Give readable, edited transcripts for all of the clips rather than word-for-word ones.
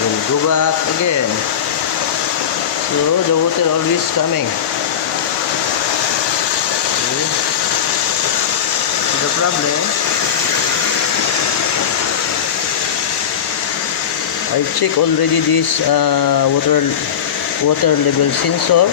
We'll go back again. So the water always coming. Okay. So the problem, I check already this water level sensor,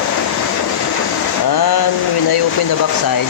and when I open the back side,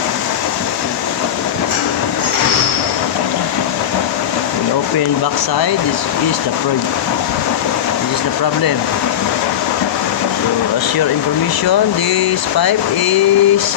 this is the problem. So as your information, this pipe is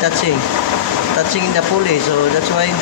touching in the pulley, so that's why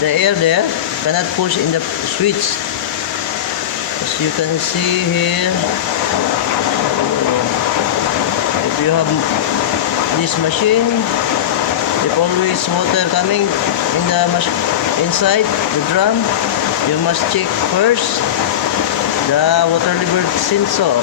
the air there cannot push in the switch. As you can see here, if you have this machine, if always water coming in the inside the drum, you must check first the water level sensor.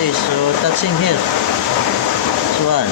This, so touching here, this one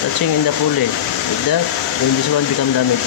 touching in the pulley like that, then this one become damaged.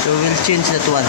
So we'll change that one.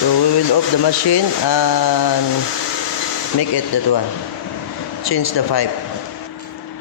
So we will off the machine and make it that one. Change the pipe.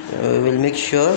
So we will make sure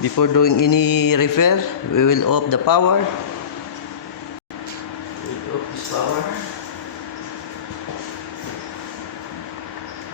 before doing any repair, we will off the power. We'll off this power.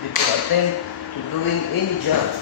Before attempt to doing any job,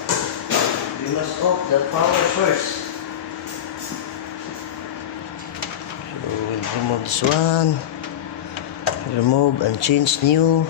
we must off the power first. So we'll remove this one. Remove and change new.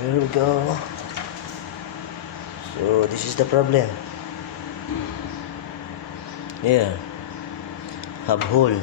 Here we go. So this is the problem. Here, have hole.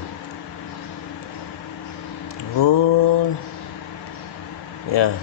Yeah,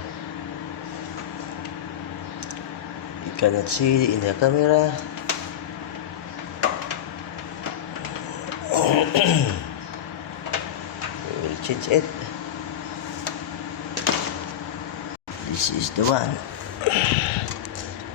you cannot see in the camera. We will change it. This is the one.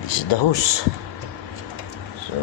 This is the hose. So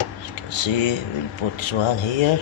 as you can see, we'll put this one here.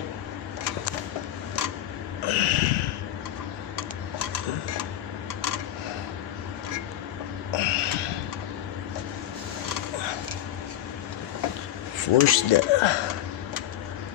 Push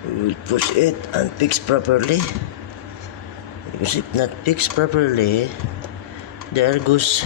we will push it and fix properly, because if not fixed properly, the air goes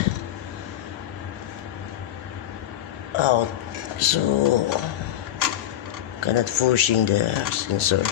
out, so cannot pushing the sensor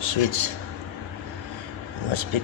switch. Must be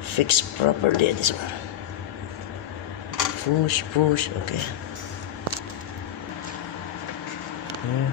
fixed properly. This one, push, okay. Here.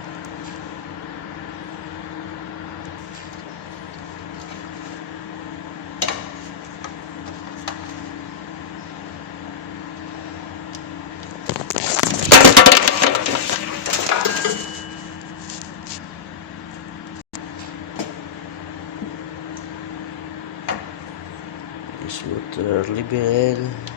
This water level.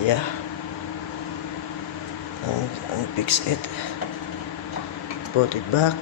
Yeah, and fix it. Put it back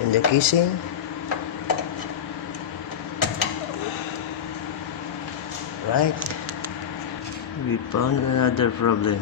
in the casing. Right. We found another problem.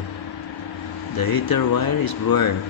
The heater wire is burned.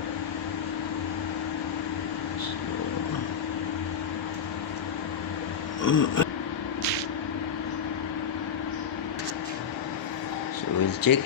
So we'll check